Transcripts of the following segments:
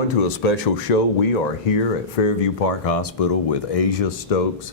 everyone, to a special show. We are here at Fairview Park Hospital with Asia Stokes,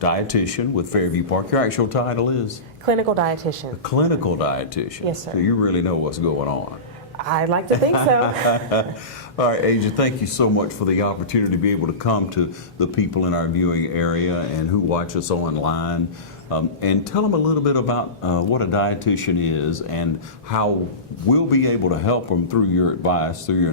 dietitian with Fairview Park. Your actual title is? Clinical dietitian. A clinical dietitian. Yes, sir. So you really know what's going on. I'd like to think so. All right, Asia, thank you so much for the opportunity to be able to come to the people in our viewing area and who watch us online. And tell them a little bit about what a dietitian is and how we'll be able to help them through your advice, through your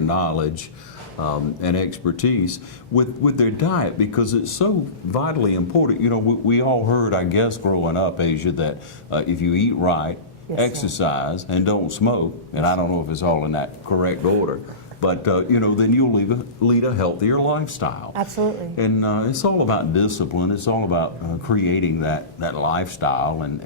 knowledge and expertise with their diet, because it's so vitally important. You know, we all heard, I guess, growing up, Asia, that if you eat right, yes, exercise, and don't smoke, and I don't know if it's all in that correct order, but you know, then you'll lead a healthier lifestyle. Absolutely. And it's all about discipline. It's all about creating that lifestyle and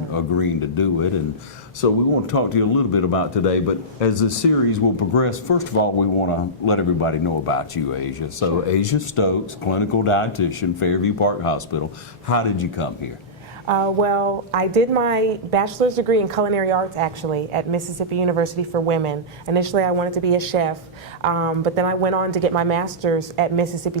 agreeing to do it. And so we want to talk to you a little bit about today, but as the series will progress, first of all, we want to let everybody know about you, Asia. So sure. Asia Stokes, clinical dietitian, Fairview Park Hospital. How did you come here? Well, I did my bachelor's degree in culinary arts, actually, at Mississippi University for Women. Initially, I wanted to be a chef, but then I went on to get my master's at Mississippi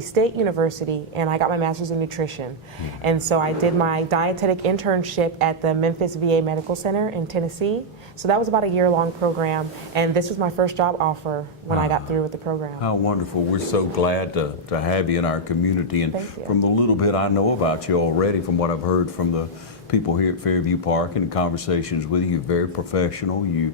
State University, and I got my master's in nutrition. And so I did my dietetic internship at the Memphis VA Medical Center in Tennessee. So that was about a year-long program, and this was my first job offer when I got through with the program. How wonderful. We're so glad to have you in our community. And from the little bit I know about you already, from what I've heard from the people here at Fairview Park and conversations with you, you're very professional. You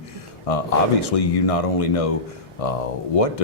obviously, you not only know what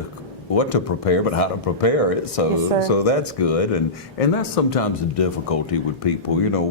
to prepare, but how to prepare it. So, yes, so that's good, and that's sometimes a difficulty with people. You know,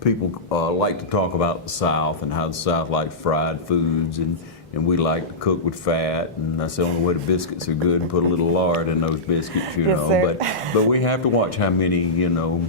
people like to talk about the South and how the South likes fried foods, and we like to cook with fat, and that's the only way the biscuits are good, and put a little lard in those biscuits, you know. Sir. But we have to watch how many, you know,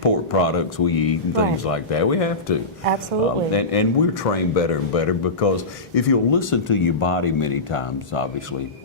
pork products we eat and things like that. We have to. Absolutely. And we're trained better and better, because if you'll listen to your body many times, obviously,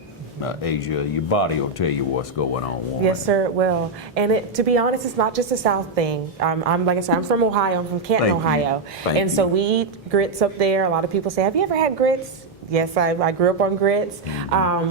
Asia, your body will tell you what's going on. Yes, sir, it will. And to be honest, it's not just a South thing. I'm like I said, I'm from Ohio. I'm from Canton, Ohio. And so we eat grits up there. A lot of people say, "Have you ever had grits?" Yes, I grew up on grits.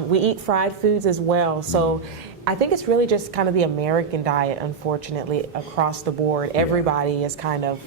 We eat fried foods as well. So I think it's really just kind of the American diet, unfortunately, across the board. Everybody is kind of,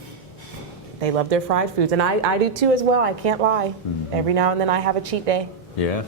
they love their fried foods. And I do too as well, I can't lie. Every now and then I have a cheat day. Yeah,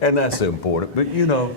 and that's important. But you know,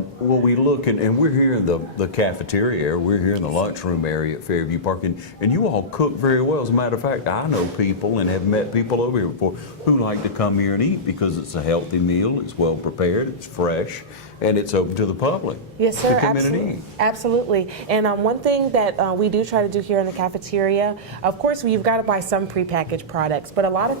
when we look, and we're here in the cafeteria area, we're here in the lunchroom area at Fairview Park, and you all cook very well. As a matter of fact, I know people and have met people over here before who like to come here and eat because it's a healthy meal, it's well prepared, it's fresh, and it's open to the public. Yes, sir, to come absolutely. in and eat. Absolutely. And one thing that we do try to do here in the cafeteria, of course, you've got to buy some prepackaged products, but a lot of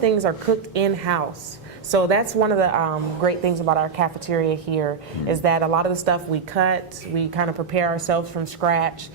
things are cooked in-house. So that's one of the great things about our cafeteria here, is that a lot of the stuff we cut, we kind of prepare ourselves from scratch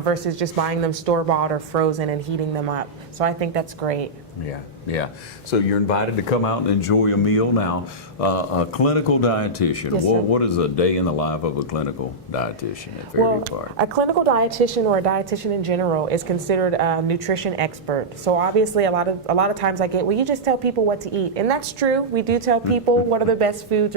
versus just buying them store-bought or frozen and heating them up. So I think that's great. Yeah, yeah. So you're invited to come out and enjoy a meal. Now, a clinical dietitian, yes, what is a day in the life of a clinical dietitian at Fairview Park? A clinical dietitian, or a dietitian in general, is considered a nutrition expert. So obviously a lot of times I get, well, you just tell people what to eat. And that's true. We do tell people what are the best foods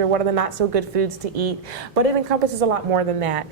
or what are the not so good foods to eat. But it encompasses a lot more than that.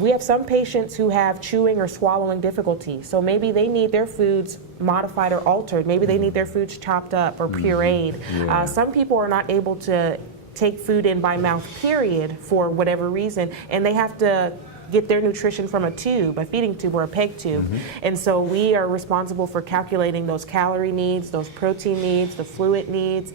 We have some patients who have chewing or swallowing difficulty. So maybe they need their foods modified or altered. Maybe they need their foods chopped up or pureed. Yeah. Some people are not able to take food in by mouth, period, for whatever reason, and they have to get their nutrition from a tube, a feeding tube or a peg tube. And so we are responsible for calculating those calorie needs, those protein needs, the fluid needs,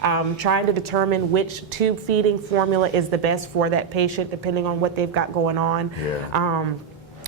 trying to determine which tube feeding formula is the best for that patient depending on what they've got going on. Yeah.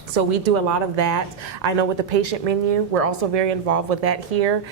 So we do a lot of that. I know with the patient menu, we're also very involved with that here.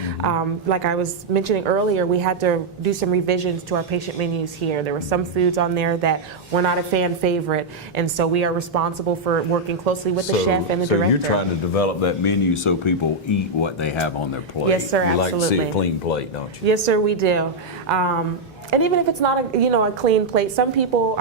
Like I was mentioning earlier, we had to do some revisions to our patient menus here. There were some foods on there that were not a fan favorite, and so we are responsible for working closely with the chef and the director. So you're trying to develop that menu so people eat what they have on their plate. Yes, sir, you absolutely. like to see a clean plate, don't you? Yes, sir, we do. And even if it's not a clean plate, some people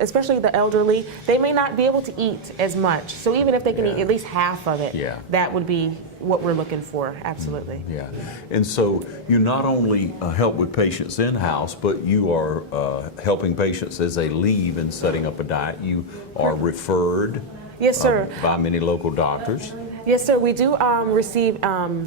especially the elderly, they may not be able to eat as much. So even if they can eat at least half of it, that would be what we're looking for, absolutely. Yeah, and so you not only help with patients in-house, but you are helping patients as they leave and setting up a diet. You are referred Yes, sir. By many local doctors. Yes, sir. We do receive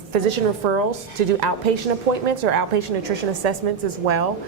physician referrals to do outpatient appointments or outpatient nutrition assessments as well.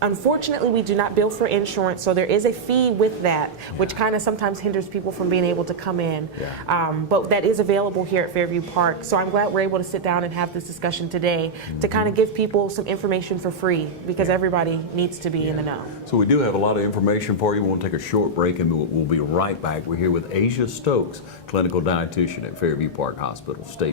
Unfortunately, we do not bill for insurance, so there is a fee with that, which kind of sometimes hinders people from being able to come in. But that is available here at Fairview Park. So I'm glad we're able to sit down and have this discussion today to kind of give people some information for free, because everybody needs to be in the know. So we do have a lot of information for you. We'll take a short break and we'll be right back. We're here with Asia Stokes, clinical dietitian at Fairview Park Hospital. Stay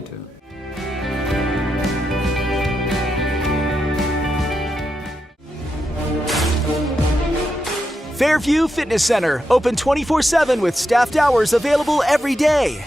tuned. Fairview Fitness Center, open 24/7 with staffed hours available every day.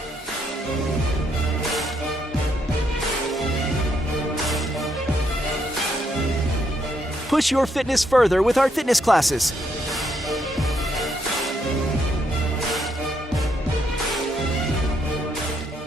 Push your fitness further with our fitness classes.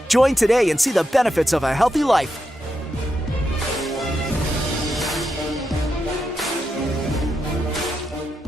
Join today and see the benefits of a healthy life.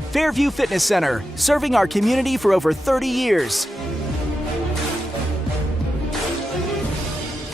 Fairview Fitness Center, serving our community for over 30 years.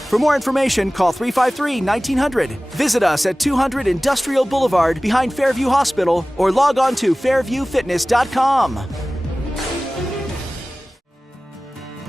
For more information, call 353-1900. Visit us at 200 Industrial Boulevard behind Fairview Hospital or log on to fairviewfitness.com.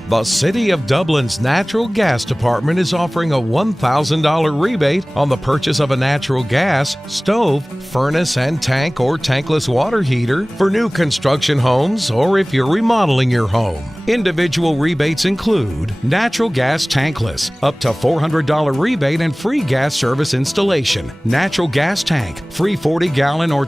The City of Dublin's Natural Gas Department is offering a $1,000 rebate on the purchase of a natural gas, stove, furnace and tank or tankless water heater for new construction homes or if you're remodeling your home. Individual rebates include natural gas tankless, up to $400 rebate and free gas service installation. Natural gas tank, free 40-gallon or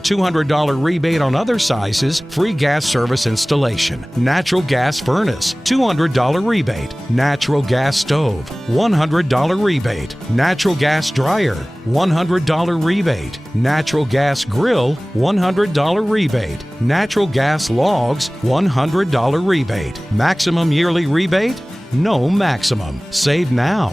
$200 rebate on other sizes, free gas service installation. Natural gas furnace, $200 rebate. Natural gas stove, $100 rebate. Natural gas dryer, $100 rebate. Natural gas grill, $100 rebate. Natural gas logs, $100 rebate. Maximum yearly rebate? No maximum. Save now.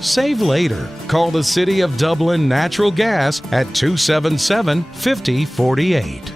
Save later. Call the City of Dublin Natural Gas at 277-5048.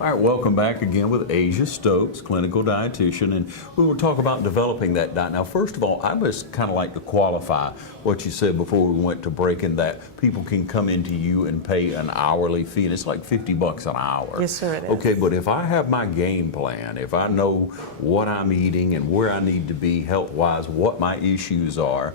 All right, welcome back again with Asia Stokes, clinical dietitian, and we will talk about developing that diet. Now, first of all, I just kind of like to qualify what you said before we went to break, in that people can come into you and pay an hourly fee, and it's like $50 an hour. Yes, sir, it is. Okay, but if I have my game plan, if I know what I'm eating and where I need to be health-wise, what my issues are,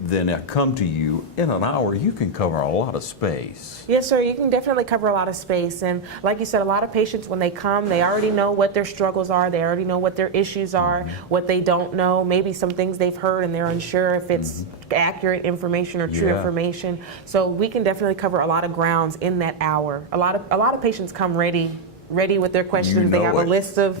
then I come to you. In an hour, you can cover a lot of space. Yes, sir, you can definitely cover a lot of space. And like you said, a lot of patients, when they come, they already know what their struggles are. They already know what their issues are, what they don't know, maybe some things they've heard and they're unsure if it's accurate information or true information. So we can definitely cover a lot of grounds in that hour. A lot of patients come ready with their questions. They have a list of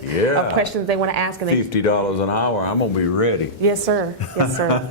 questions they want to ask. And $50 an hour, I'm going to be ready. Yes, sir. Yes, sir.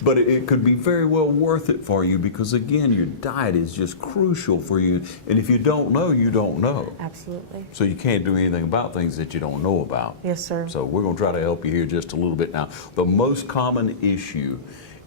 But it could be very well worth it for you, because, again, your diet is just crucial for you. And if you don't know, you don't know. Absolutely. So you can't do anything about things that you don't know about. Yes, sir. So we're going to try to help you here just a little bit now. The most common issue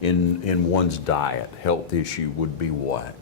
in one's diet, health issue, would be what?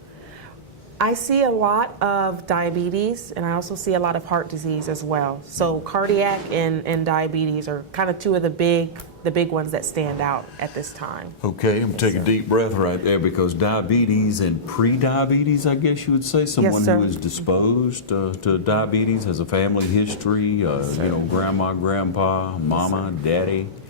I see a lot of diabetes, and I also see a lot of heart disease as well. So cardiac and diabetes are kind of two of the big ones that stand out at this time. Okay, I'm going to take a deep breath right there, because diabetes and pre-diabetes, I guess you would say, someone who is disposed to diabetes, has a family history, you know, grandma, grandpa, mama, daddy,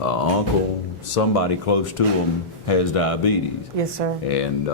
uncle, somebody close to them has diabetes. Yes, sir. And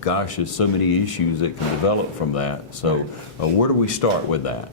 gosh, there's so many issues that can develop from that. So where do we start with that?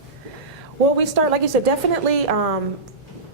Well, we start, like you said, definitely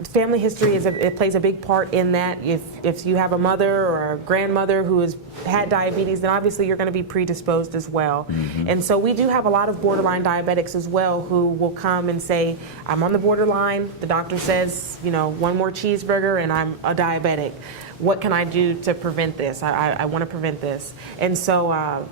family history it plays a big part in that. If you have a mother or a grandmother who has had diabetes, then obviously you're going to be predisposed as well. And so we do have a lot of borderline diabetics as well who will come and say, I'm on the borderline. The doctor says, you know, one more cheeseburger and I'm a diabetic. What can I do to prevent this? I want to prevent this. And so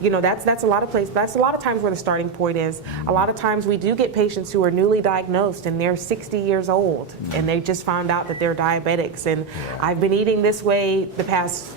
you know, that's a lot of places. That's a lot of times where the starting point is. A lot of times we do get patients who are newly diagnosed and they're 60 years old and they just found out that they're diabetics. And I've been eating this way the past,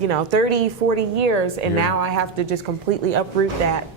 you know, 30, 40 years, and now I have to just completely uproot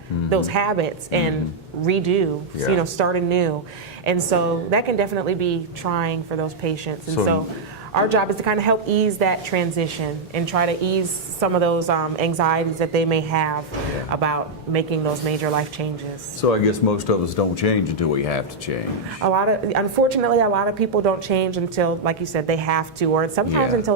those habits and redo, you know, start anew. And so that can definitely be trying for those patients. And so our job is to kind of help ease that transition and try to ease some of those anxieties that they may have about making those major life changes. So I guess most of us don't change until we have to change. Unfortunately, a lot of people don't change until, like you said, they have to, or sometimes until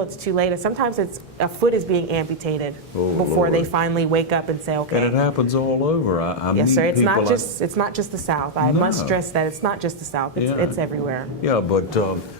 it's too late. And sometimes a foot is being amputated before they finally wake up and say, okay. And it happens all over. Yes, sir. It's not just the South. I must stress that it's not just the South. It's everywhere. Yeah, but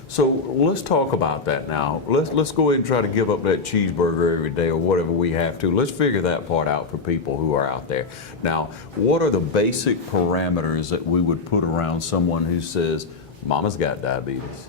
so let's talk about that now. Let's go ahead and try to give up that cheeseburger every day or whatever we have to. Let's figure that part out for people who are out there. Now, what are the basic parameters that we would put around someone who says, Mama's got diabetes?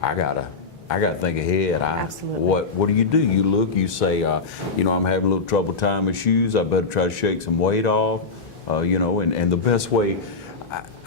I gotta think ahead. Absolutely. What do? You look, you say, you know, I'm having a little trouble tying my shoes. I better try to shake some weight off. You know, and the best way,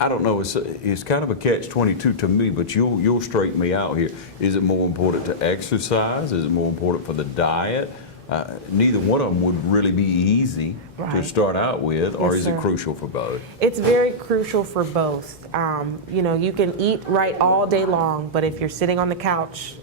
I don't know, it's kind of a catch-22 to me, but you'll straighten me out here. Is it more important to exercise? Is it more important for the diet? Neither one of them would really be easy to start out with, or is it crucial for both? It's very crucial for both. You know, you can eat right all day long, but if you're sitting on the couch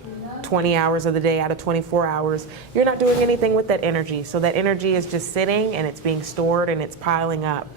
20 hours of the day out of 24 hours, you're not doing anything with that energy. So that energy is just sitting and it's being stored and it's piling up.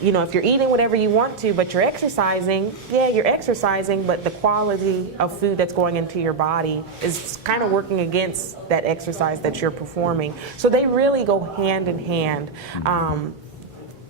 You know, if you're eating whatever you want to, but you're exercising, you're exercising, but the quality of food that's going into your body is kind of working against that exercise that you're performing. So they really go hand in hand.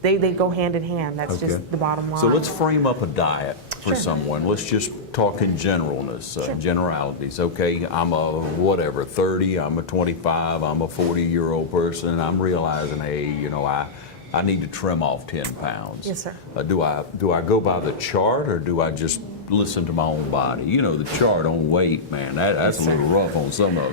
They go hand in hand. That's just the bottom line. So let's frame up a diet for someone. Let's just talk in generalness, generalities. Okay, I'm a whatever, 30, I'm a 25, I'm a 40-year-old person, and I'm realizing, hey, you know, I need to trim off 10 pounds. Yes, sir. Do I go by the chart, or do I just listen to my own body? You know, the chart on weight, man, that's a little rough on some of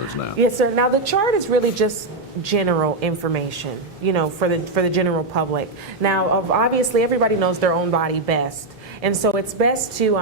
us now. Yes, sir. Now the chart is really just general information, you know, for the general public. Now, obviously, everybody knows their own body best, and so it's best to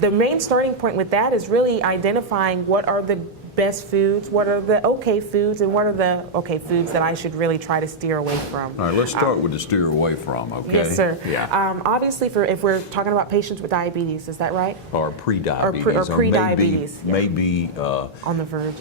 the main starting point with that is really identifying what are the best foods, what are the okay foods, and what are the okay foods that I should really try to steer away from. All right, let's start with the steer away from, okay? Yes, sir. Yeah. Obviously, if we're talking about patients with diabetes, is that right? Or pre-diabetes. Or pre-diabetes. Maybe on the verge,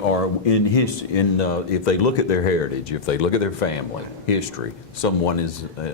or if they look at their heritage, if they look at their family history, someone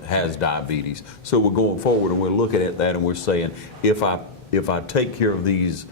has diabetes. So we're going forward and we're looking at that and we're saying, if I take care of these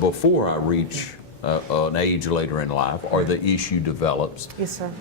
before I reach an age later in life, or the issue develops,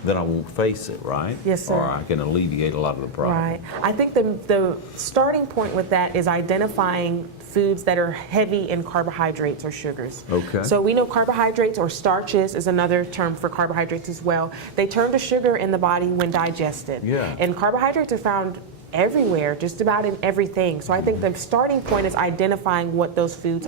then I won't face it, right? Yes, sir. Or I can alleviate a lot of the problem. Right. I think the starting point with that is identifying foods that are heavy in carbohydrates or sugars. Okay. So we know carbohydrates or starches is another term for carbohydrates as well. They turn to sugar in the body when digested. Yeah. And carbohydrates are found everywhere, just about in everything. So I think the starting point is identifying what those foods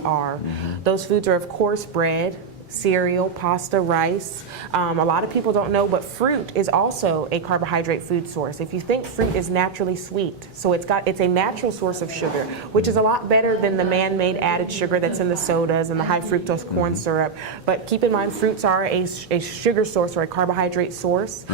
are. Those foods are, of course, bread, cereal, pasta, rice. A lot of people don't know, but fruit is also a carbohydrate food source. If you think fruit is naturally sweet, so it's a natural source of sugar, which is a lot better than the man-made added sugar that's in the sodas and the high fructose corn syrup. But keep in mind, fruits are a sugar source or a carbohydrate source.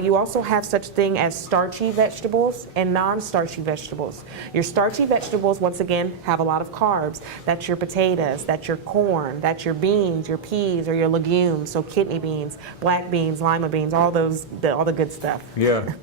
You also have such thing as starchy vegetables and non-starchy vegetables. Your starchy vegetables, once again, have a lot of carbs. That's your potatoes, that's your corn, that's your beans, your peas, or your legumes, so kidney beans, black beans, lima beans, all the good stuff. Yeah.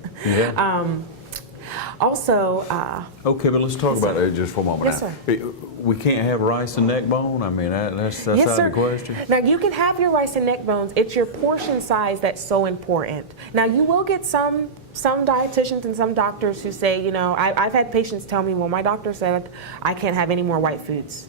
Also, okay, but let's talk about it just for a moment. Yes, now. sir. We can't have rice and neck bone? I mean, that's yes, out sir. of the question. Now, you can have your rice and neck bones. It's your portion size that's so important. Now, you will get some dietitians and some doctors who say, you know, I've had patients tell me, well, my doctor said I can't have any more white foods.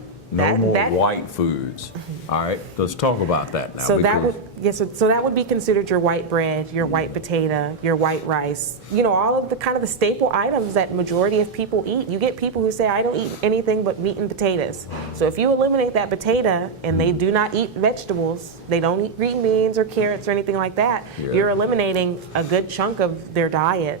No more white foods. All right, let's talk about that now. So that would so that would be considered your white bread, your white potato, your white rice. You know, all of the kind of the staple items that majority of people eat. You get people who say, I don't eat anything but meat and potatoes. So if you eliminate that potato and they do not eat vegetables, they don't eat green beans or carrots or anything like that, you're eliminating a good chunk of their diet.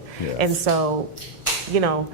And so, you know,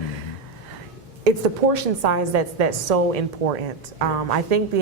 it's the portion size that's so important. I think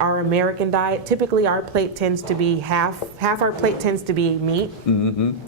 our American diet, typically our plate tends to be half our plate tends to be meat,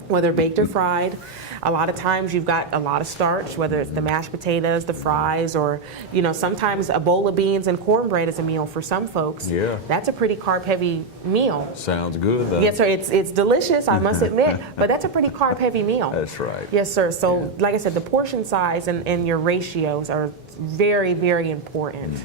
whether baked or fried. A lot of times you've got a lot of starch, whether it's the mashed potatoes, the fries, or, you know, sometimes a bowl of beans and cornbread is a meal for some folks. Yeah. That's a pretty carb-heavy meal. Sounds good, though. Yes, sir. It's delicious, I must admit, but that's a pretty carb-heavy meal. That's right. Yes, sir. So, like I said, the portion size and your ratios are very, very important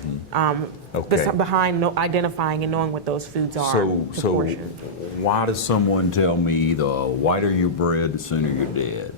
behind identifying and knowing what those foods are. So why does someone tell me the whiter your bread, the sooner you're dead?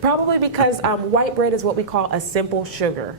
Probably because white bread is what we call a simple sugar.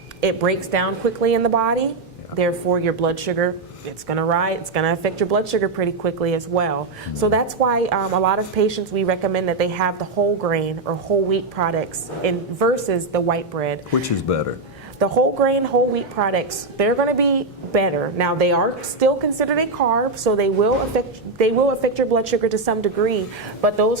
It breaks down quickly in the body, therefore your blood sugar, it's going to rise. It's going to affect your blood sugar pretty quickly as well. So that's why a lot of patients, we recommend that they have the whole grain or whole wheat products versus the white bread. Which is better? The whole grain, whole wheat products, they're going to be better. Now, they are still considered a carb, so they will affect your blood sugar to some degree, but those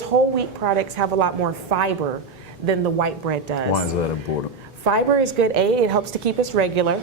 whole wheat products have a lot more fiber than the white bread does. Why is that important? Fiber is good. It helps to keep us regular.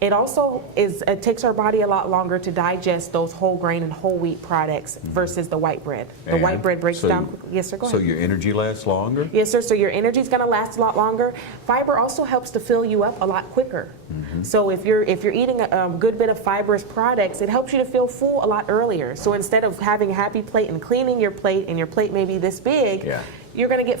It also it takes our body a lot longer to digest those whole grain and whole wheat products versus the white bread. The white bread breaks down quickly. Yes, sir, go ahead. So your energy lasts longer? Yes, sir. So your energy is going to last a lot longer. Fiber also helps to fill you up a lot quicker. So if you're eating a good bit of fibrous products, it helps you to feel full a lot earlier. So instead of having a happy plate and cleaning your plate, and your plate may be this big, you're going to get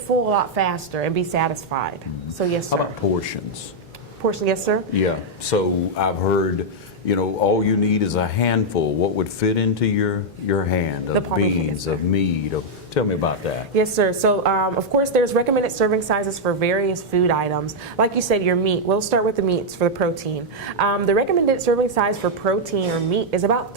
full a lot faster and be satisfied. So yes, sir. How about portions? Portion, yes, sir. Yeah. So I've heard, you know, all you need is a handful. What would fit into your hand of beans, of meat? Tell me about that. Yes, sir. So, of course, there's recommended serving sizes for various food items. Like you said, your meat. We'll start with the meats for the protein. The recommended serving size for protein or meat is about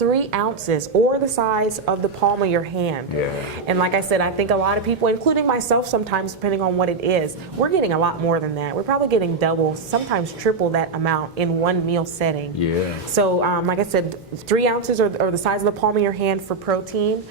3 ounces, or the size of the palm of your hand. Yeah. And like I said, I think a lot of people, including myself sometimes, depending on what it is, we're getting a lot more than that. We're probably getting double, sometimes triple that amount in one meal setting. Yeah. So, like I said, 3 ounces or the size of the palm of your hand for protein.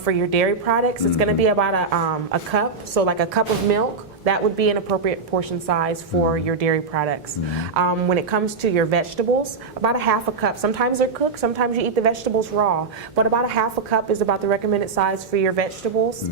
For your dairy products, it's going to be about a cup, so like a cup of milk. That would be an appropriate portion size for your dairy products. When it comes to your vegetables, about a half a cup. Sometimes they're cooked, sometimes you eat the vegetables raw, but about a half a cup is about the recommended size for your vegetables.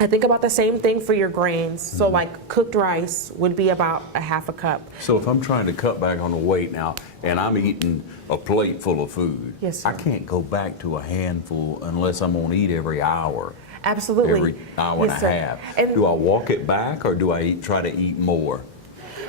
I think about the same thing for your grains. So like cooked rice would be about a half a cup. So if I'm trying to cut back on the weight now and I'm eating a plate full of food, yes, sir, I can't go back to a handful unless I'm going to eat every hour. Absolutely. Every hour yes, and a half. And do I walk it back or do I try to eat more?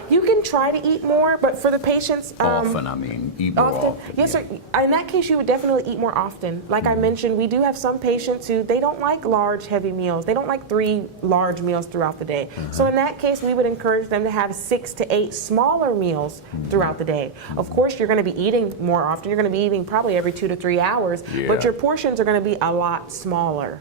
You can try to eat more, but for the patients... often, I mean, eat more often. Yes, sir. In that case, you would definitely eat more often. Like I mentioned, we do have some patients who, they don't like large, heavy meals. They don't like 3 large meals throughout the day. So in that case, we would encourage them to have 6 to 8 smaller meals throughout the day. Of course, you're going to be eating more often. You're going to be eating probably every 2 to 3 hours, but your portions are going to be a lot smaller.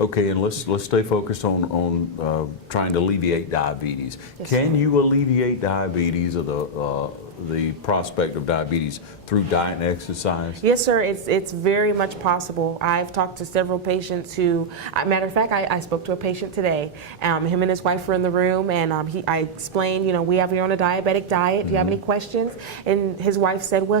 Okay, and let's stay focused on trying to alleviate diabetes. Yes, can you alleviate diabetes or the prospect of diabetes through diet and exercise? Yes, sir. It's very much possible. I've talked to several patients who, matter of fact, I spoke to a patient today. Him and his wife were in the room, and I explained, you know, you're on a diabetic diet. Do you have any questions? And his wife said, well,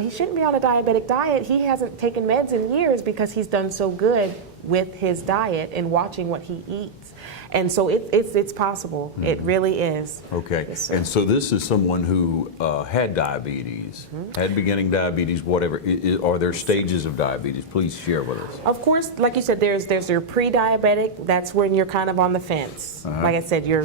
he shouldn't be on a diabetic diet. He hasn't taken meds in years because he's done so good with his diet and watching what he eats. And so it's possible. It really is. Okay. Yes, sir. And so this is someone who had diabetes, had beginning diabetes, whatever. Are there stages of diabetes? Please share with us. Of course, like you said, there's your pre-diabetic. That's when you're kind of on the fence. Like I said, you're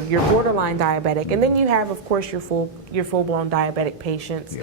borderline diabetic, and then you have, of course, your full-blown diabetic patients.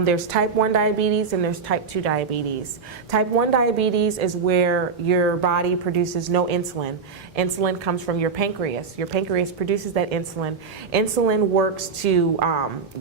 There's type 1 diabetes and there's type 2 diabetes. Type 1 diabetes is where your body produces no insulin. Insulin comes from your pancreas pancreas. Your pancreas produces that insulin. Insulin works to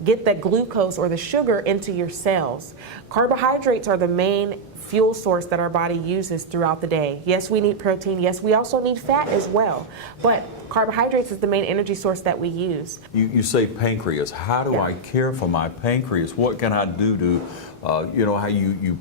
get that glucose or the sugar into your cells. Carbohydrates are the main fuel source that our body uses throughout the day. Yes, we need protein. Yes, we also need fat as well. But carbohydrates is the main energy source that we use. You say pancreas. How do I care for my pancreas? What can I do to, you know, how you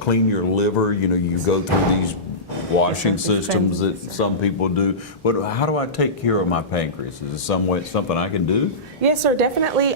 clean your liver? You know, you go through these washing systems that some people do. But how do I take care of my pancreas? Is there something I can do? Yes, sir, definitely.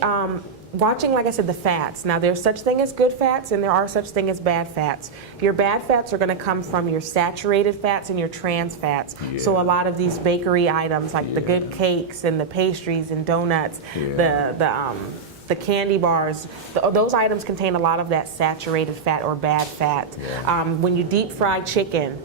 Watching, like I said, the fats. Now, there's such thing as good fats, and there are such thing as bad fats. Your bad fats are going to come from your saturated fats and your trans fats. Yeah. So a lot of these bakery items, like the good cakes and the pastries and donuts, the candy bars, those items contain a lot of that saturated fat or bad fat. Yeah. When you deep fry chicken,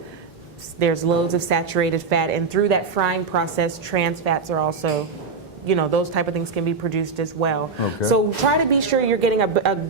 there's loads of saturated fat, and through that frying process, trans fats are also, you know, those type of things can be produced as well. Okay. So try to be sure you're getting a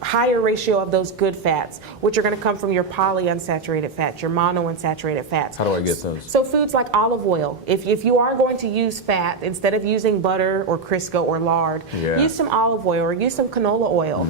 higher ratio of those good fats, which are going to come from your polyunsaturated fats, your monounsaturated fats. How do I get those? So foods like olive oil. If you are going to use fat, instead of using butter or Crisco or lard, use some olive oil or use some canola oil.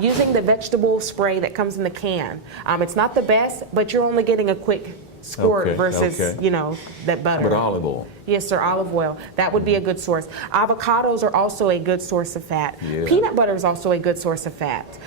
Using the vegetable spray that comes in the can. It's not the best, but you're only getting a quick squirt versus, you know, that butter. But olive oil. Yes, sir, olive oil. That would be a good source. Avocados are also a good source of fat. Yeah. Peanut butter is also a good source of fat.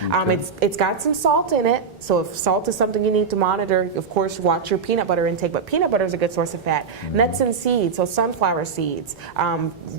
It's got some salt in it, so if salt is something you need to monitor, of course, watch your peanut butter intake, but peanut butter is a good source of fat. Nuts and seeds, so sunflower seeds,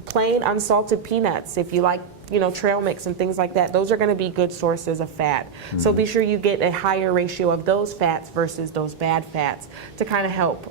plain unsalted peanuts, if you like, you know, trail mix and things like that, those are going to be good sources of fat. So be sure you get a higher ratio of those fats versus those bad fats to kind of help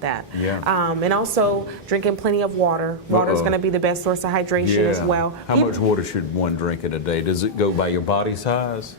that. Yeah. And also drinking plenty of water. Water is going to be the best source of hydration as well. How much water should one drink in a day? Does it go by your body size?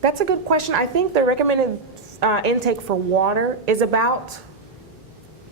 That's a good question. I think the recommended intake for water is about,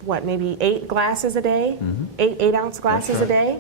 what, maybe 8 glasses a day? 8-ounce glasses a day?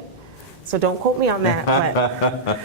So don't quote me on that. But,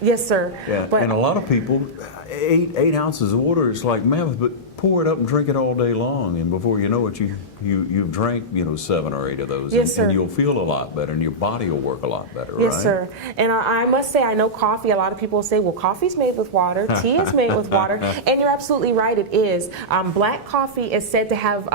yes, sir. Yeah. But, and a lot of people, 8 ounces of water is like mammoth, but pour it up and drink it all day long, and before you know it, you've drank, you know, 7 or 8 of those, and you'll feel a lot better, and your body will work a lot better, right? Yes, sir. And I must say, I know coffee, a lot of people say, well, coffee's made with water, tea is made with water, and you're absolutely right, it is. Black coffee is said to have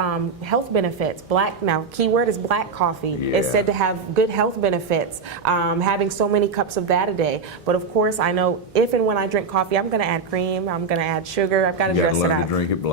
health benefits. Now, keyword is black coffee. Yeah. It's said to have good health benefits, having so many cups of that a day. But of course, I know if and when I drink coffee, I'm going to add cream, I'm going to add sugar, I've got to dress it up. You got to learn to drink it black.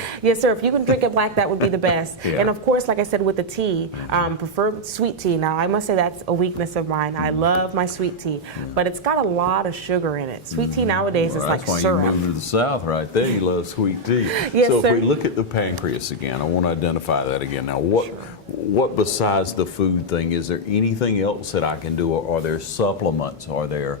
Yes, sir. If you can drink it black, that would be the best. Yeah. And of course, like I said, with the tea, prefer sweet tea. Now, I must say that's a weakness of mine. I love my sweet tea, but it's got a lot of sugar in it. Sweet tea nowadays is like syrup. That's why you moved to the South right there. You love sweet tea. Yes, so sir. if we look at the pancreas again, I want to identify that again. Now, what besides the food thing, is there anything else that I can do, or are there supplements? Are there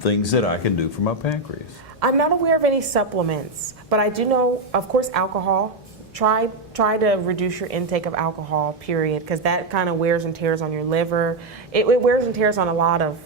things that I can do for my pancreas? I'm not aware of any supplements, but I do know, of course, alcohol. Try to reduce your intake of alcohol, period, because that kind of wears and tears on your liver. It wears and tears on a lot of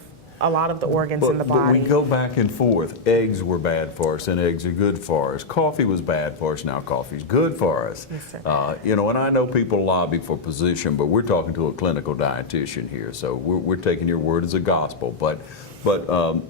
the organs in the body. But we go back and forth. Eggs were bad for us, and eggs are good for us. Coffee was bad for us, now coffee's good for us. Yes, sir. You know, and I know people lobby for position, but we're talking to a clinical dietitian here, so we're taking your word as a gospel. But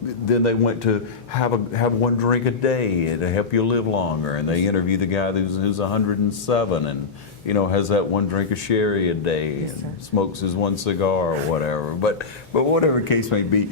then they went to have one drink a day to help you live longer, and they interview the guy who's 107 and, you know, has that one drink of sherry a day, and smokes his one cigar or whatever. But whatever the case may be,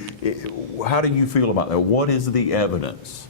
how do you feel about that? What is the evidence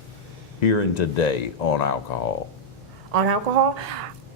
here and today on alcohol? On alcohol?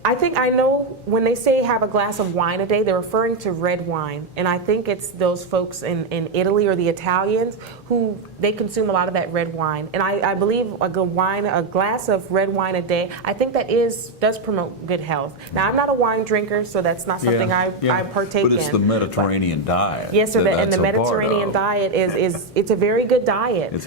I think I know when they say have a glass of wine a day, they're referring to red wine. And I think it's those folks in Italy or the Italians who they consume a lot of that red wine. And I believe a glass of red wine a day, I think that does promote good health. Now, I'm not a wine drinker, so that's not something I partake in. But it's the Mediterranean diet. Yes, sir. And the Mediterranean diet it's a very good diet. It's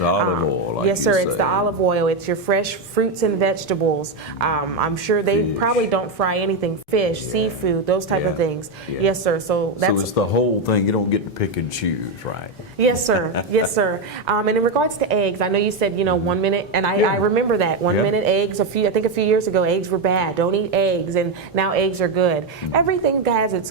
olive oil, like yes, sir. you It's say. the olive oil. It's your fresh fruits and vegetables. I'm sure they probably don't don't fry anything, fish, seafood, those type of things. Yeah. Yes, sir. So that's it's the whole thing. You don't get to pick and choose, right? Yes, sir. Yes, sir. And in regards to eggs, I know you said, 1 minute, and I remember that. 1 minute eggs, I think a few years ago, eggs were bad. Don't eat eggs, and now eggs are good. Everything has its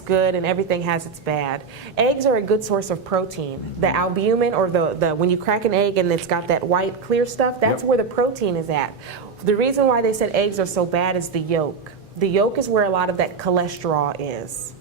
good and everything has its bad. Eggs are a good source of protein. The albumin, or the when you crack an egg and it's got that white clear stuff, that's where the protein is at. The reason why they said eggs are so bad is the yolk. The yolk is where a lot of that cholesterol is.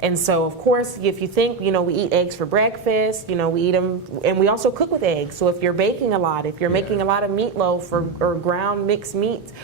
And so, of course, if you think, we eat eggs for breakfast, we eat them, and we also cook with eggs. So if you're baking a lot, if you're making a lot of meatloaf or ground mixed meats,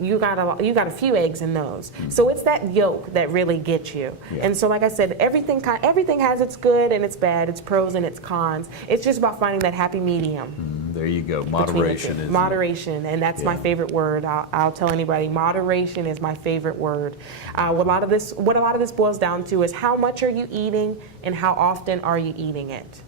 you got a few eggs in those. So it's that yolk that really gets you. And so, like I said, everything has its good and its bad, its pros and its cons. It's just about finding that happy medium. There you go. Moderation is moderation, and that's my favorite word. I'll tell anybody, moderation is my favorite word. What a lot of this boils down to is how much are you eating and how often are you eating it.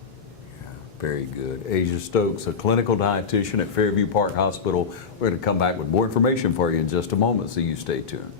Very good. Asia Stokes, a clinical dietitian at Fairview Park Hospital. We're going to come back with more information for you in just a moment, so you stay tuned.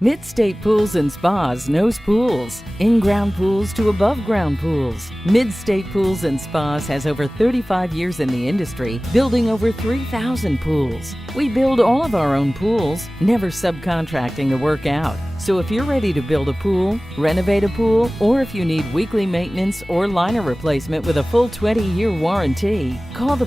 Mid-State Pools and Spas knows pools, in-ground pools to above-ground pools. Mid-State Pools and Spas has over 35 years in the industry, building over 3,000 pools. We build all of our own pools, never subcontracting the work out. So if you're ready to build a pool, renovate a pool, or if you need weekly maintenance or liner replacement with a full 20-year warranty, call the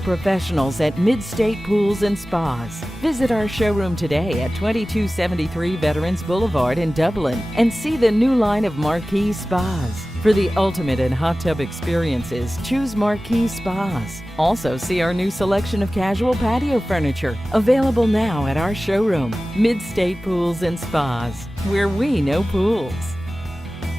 professionals at Mid-State Pools and Spas. Visit our showroom today at 2273 Veterans Boulevard in Dublin and see the new line of Marquee Spas. For the ultimate in hot tub experiences, choose Marquee Spas. Also see our new selection of casual patio furniture, available now at our showroom, Mid-State Pools and Spas, where we know pools.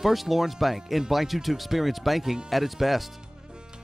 First Lawrence Bank invites you to experience banking at its best.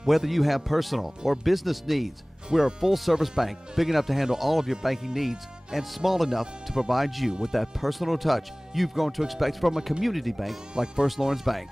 Whether you have personal or business needs, we're a full-service bank big enough to handle all of your banking needs and small enough to provide you with that personal touch you've grown to expect from a community bank like First Lawrence Bank.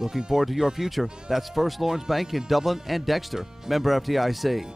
Looking forward to your future? That's First Lawrence Bank in Dublin and Dexter, member FDIC.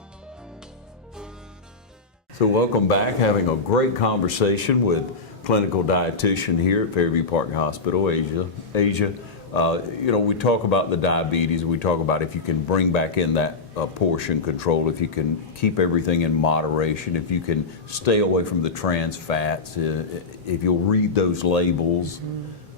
So welcome back, having a great conversation with clinical dietitian here at Fairview Park Hospital, Asia. We talk about the diabetes. We talk about if you can bring back in that portion control, if you can keep everything in moderation, if you can stay away from the trans fats, if you'll read those labels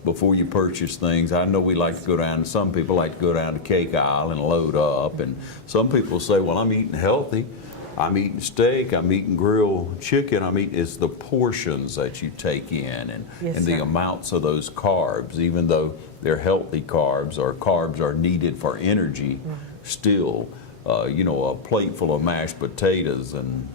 before you purchase things. I know we like to go down, some people like to go down to cake aisle and load up, and some people say, well, I'm eating healthy. I'm eating steak, I'm eating grilled chicken, it's the portions that you take in and the amounts of those carbs, even though they're healthy carbs or carbs are needed for energy, still, a plate full of mashed potatoes and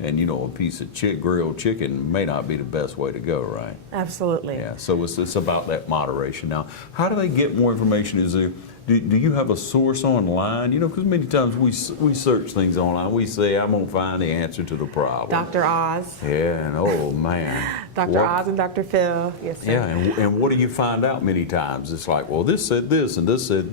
a piece of grilled chicken may not be the best way to go, right? Absolutely. Yeah, so it's about that moderation. Now, how do they get more information? Do you have a source online? Because many times we search things online. We say, I'm going to find the answer to the problem. Dr. Oz. Yeah, and oh, man. Dr. Oz and Dr. Phil. Yes, sir. Yeah, and what do you find out many times? It's like, well, this said this and this said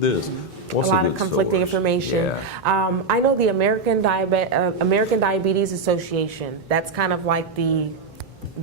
this. What's a lot of conflicting source? information. Yeah. I know the American Diabetes Association. That's kind of like the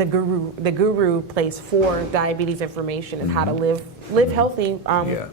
guru place for diabetes information and how to live healthy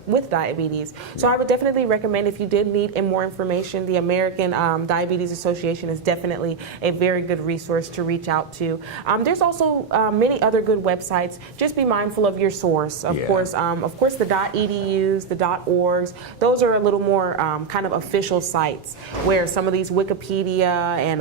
with diabetes. So I would definitely recommend, if you did need more information, the American Diabetes Association is definitely a very good resource to reach out to. There's also many other good websites. Just be mindful of your source. Of course, the .edus, the .orgs, those are a little more kind of official sites, where some of these Wikipedia and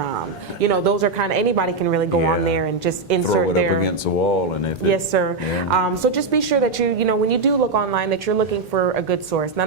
those are kind of, anybody can really go on there and just insert throw it their, up against the wall, and if yes, sir. Yeah. So just be sure that when you do look online, that you're looking for a good source. Now,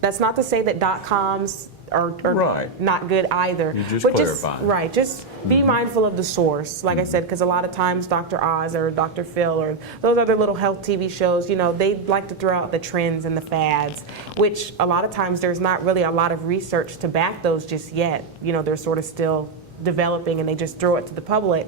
that's not to say that .coms are right. not good either. You're just but clarifying. Just be mindful of the source, like I said, because a lot of times Dr. Oz or Dr. Phil or those other little health TV shows, they like to throw out the trends and the fads, which a lot of times there's not really a lot of research to back those just yet. They're sort of still developing, and they just throw it to the public.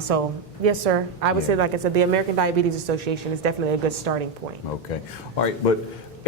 So yes, sir, I would say, like I said, the American Diabetes Association is definitely a good starting point. Okay. All right, but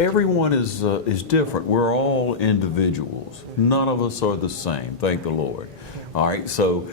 everyone is different. We're all individuals. None of us are the same, thank the Lord. All right, so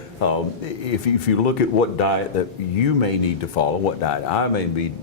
if you look at what diet that you may need to follow, what diet I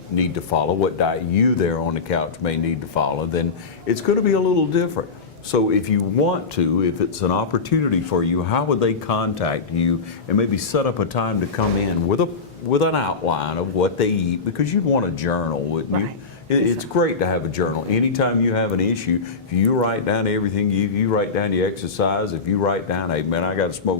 need to follow, what diet you there on the couch may need to follow, then it's going to be a little different. So if you want to, if it's an opportunity for you, how would they contact you and maybe set up a time to come in with an outline of what they eat? Because you'd want a journal, wouldn't you? Right. It's great to have a journal. Anytime you have an issue, if you write down everything, you write down your exercise, if you write down, hey man, I got to smoke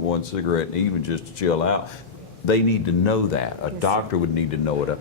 one cigarette and even just to chill out, they need to know that. A doctor would need to know it.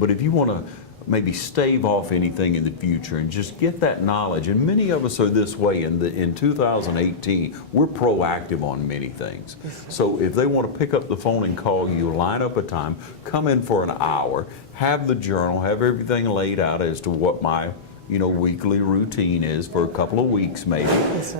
But if you want to maybe stave off anything in the future and just get that knowledge, and many of us are this way. In 2018, we're proactive on many things. So if they want to pick up the phone and call you, line up a time, come in for an hour, have the journal, have everything laid out as to what my weekly routine is for a couple of weeks maybe,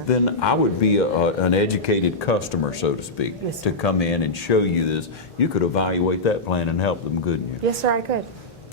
then I would be an educated customer, so to speak, to come in and show you this. You could evaluate that plan and help them, couldn't you? Yes, sir, I could.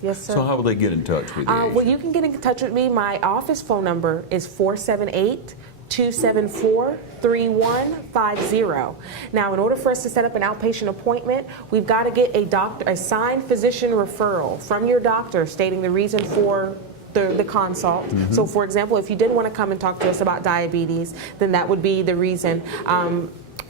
Yes, sir. So how would they get in touch with you? Well, you can get in touch with me. My office phone number is 478-274-3150. Now, in order for us to set up an outpatient appointment, we've got to get a signed physician referral from your doctor stating the reason for the consult. So, for example, if you did want to come and talk to us about diabetes, then that would be the reason.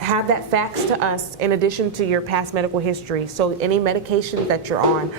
Have that faxed to us in addition to your past medical history. So any medications that you're on,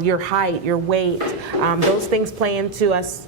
your height, your weight, those things play into us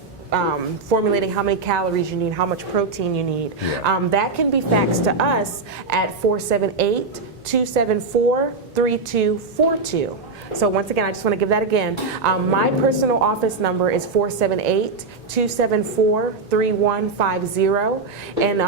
formulating how many calories you need, how much protein you need. That can be faxed to us at 478-274-3242. So once again, I just want to give that again. My personal office number is 478-274-3150, and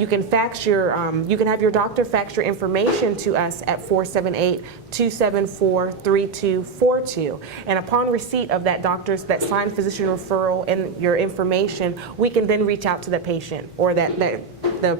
you can fax you can have your doctor fax your information to us at 478-274-3242. And upon receipt of that that signed physician referral and your information, we can then reach out to the patient or the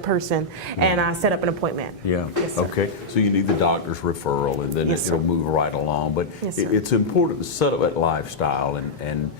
person and set up an appointment. Yeah. Yes, sir. Okay. So you need the doctor's referral, and then Yes, it'll sir. move right along. But Yes, sir. it's important to set up that lifestyle and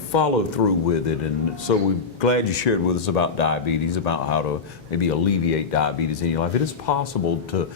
follow through with it. And so we're glad you shared with us about diabetes, about how to maybe alleviate diabetes in your life. It is possible to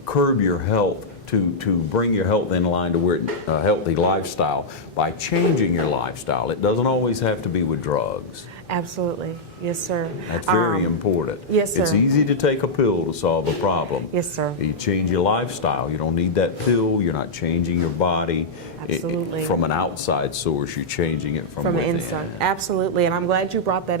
curb your health, to bring your health in line to where a healthy lifestyle by changing your lifestyle. It doesn't always have to be with drugs. Absolutely. Yes, sir. That's very important. Yes, sir. It's easy to take a pill to solve a problem. Yes, sir. You change your lifestyle. You don't need that pill. You're not changing your body Absolutely. from an outside source. You're changing it from the within. inside. Absolutely, and I'm glad you brought that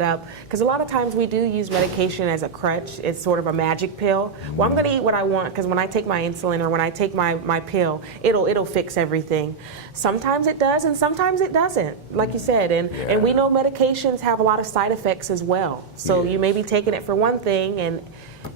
up, because a lot of times we do use medication as a crutch. It's sort of a magic pill. Well, I'm going to eat what I want because when I take my insulin or when I take my pill, it'll fix everything. Sometimes it does, and sometimes it doesn't, like you said. And we know medications have a lot of side effects as well. So you may be taking it for one thing and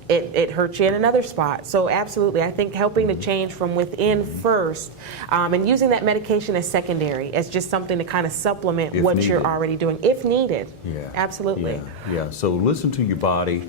it hurts you in another spot. So absolutely, I think helping to change from within first, and using that medication as secondary, as just something to kind of supplement what needed. you're already doing, if needed. Yeah. Absolutely. Yeah. So listen to your body.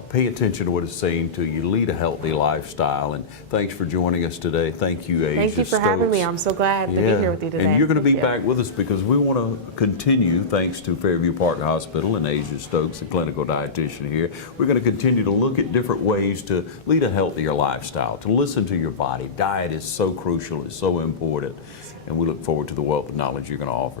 Pay attention to what it's saying to you. Lead a healthy lifestyle. And thanks for joining us today. Thank you, Asia Thank you for having me. Stokes. I'm so glad to be here with you today. And you're going to be Thank you. back with us because we want to continue, thanks to Fairview Park Hospital and Asia Stokes, the clinical dietitian here. We're going to continue to look at different ways to lead a healthier lifestyle, to listen to your body. Diet is so crucial. It's so important. And we look forward to the wealth of knowledge you're going to offer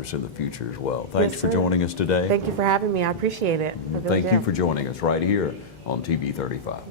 us in the future as well. Thanks for sir. joining us today. Thank you for having me. I appreciate it. I really Thank do. you for joining us right here on TV 35.